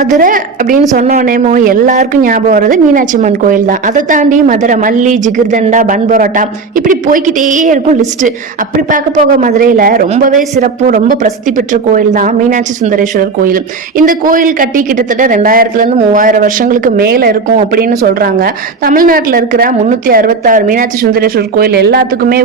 மதுரை அப்படின்னு சொன்ன உடனேமோ எல்லாருக்கும் ஞாபகம் வர்றது மீனாட்சி அம்மன் கோயில் தான். அதை தாண்டி மதுரை மல்லி, ஜிகிர்தண்டா, பன் பரோட்டா இப்படி போய்கிட்டே இருக்கும் லிஸ்ட். அப்படி பார்க்க போக மதுரையில ரொம்பவே சிறப்பும் ரொம்ப பிரசித்தி பெற்ற கோயில் தான் மீனாட்சி சுந்தரேஸ்வரர் கோயில். இந்த கோயில் கட்டி கிட்டத்தட்ட 2000 3000 வருஷங்களுக்கு மேல இருக்கும் அப்படின்னு சொல்றாங்க. தமிழ்நாட்டில் இருக்கிற 366 மீனாட்சி சுந்தரேஸ்வரர் கோயில் எல்லாத்துக்குமே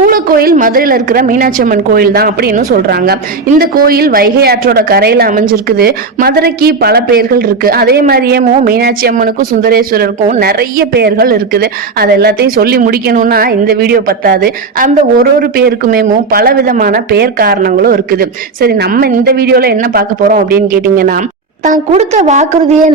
மூல கோயில் மதுரையில் இருக்கிற மீனாட்சி அம்மன் கோயில் தான் அப்படின்னு சொல்றாங்க. இந்த கோயில் வைகை ஆற்றோட கரையில அமைஞ்சிருக்குது. மதுரைக்கு பல பெயர்கள் இருக்கு. அதே மாதிரியே மீனாட்சி அம்மனுக்கும் சுந்தரேஸ்வரருக்கும் நிறைய பெயர்கள் இருக்குது. அது எல்லாத்தையும் சொல்லி முடிக்கணும்னா இந்த வீடியோ பத்தாது. அந்த ஒரு பேருக்குமே பல விதமான பெயர் காரணங்களும் இருக்குது. சரி, நம்ம இந்த வீடியோல என்ன பார்க்க போறோம் அப்படின்னு கேட்டீங்கன்னா, தான் கொடுத்த வாக்குறுதியை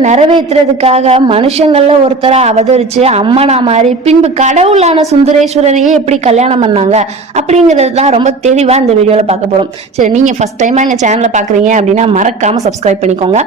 நிறைவேற்றுறதுக்காக மனுஷங்கள்ல ஒருத்தரா அவதரிச்சு அம்மனா மாறி பின்பு கடவுளான சுந்தரேஸ்வரரையே எப்படி கல்யாணம் பண்ணாங்க அப்படிங்கிறது தான் ரொம்ப தெளிவா இந்த வீடியோல பார்க்க போறோம். சரி, நீங்க ஃபர்ஸ்ட் டைமா எங்க சேனலை பாக்குறீங்க அப்படின்னா மறக்காம சப்ஸ்கிரைப் பண்ணிக்கோங்க.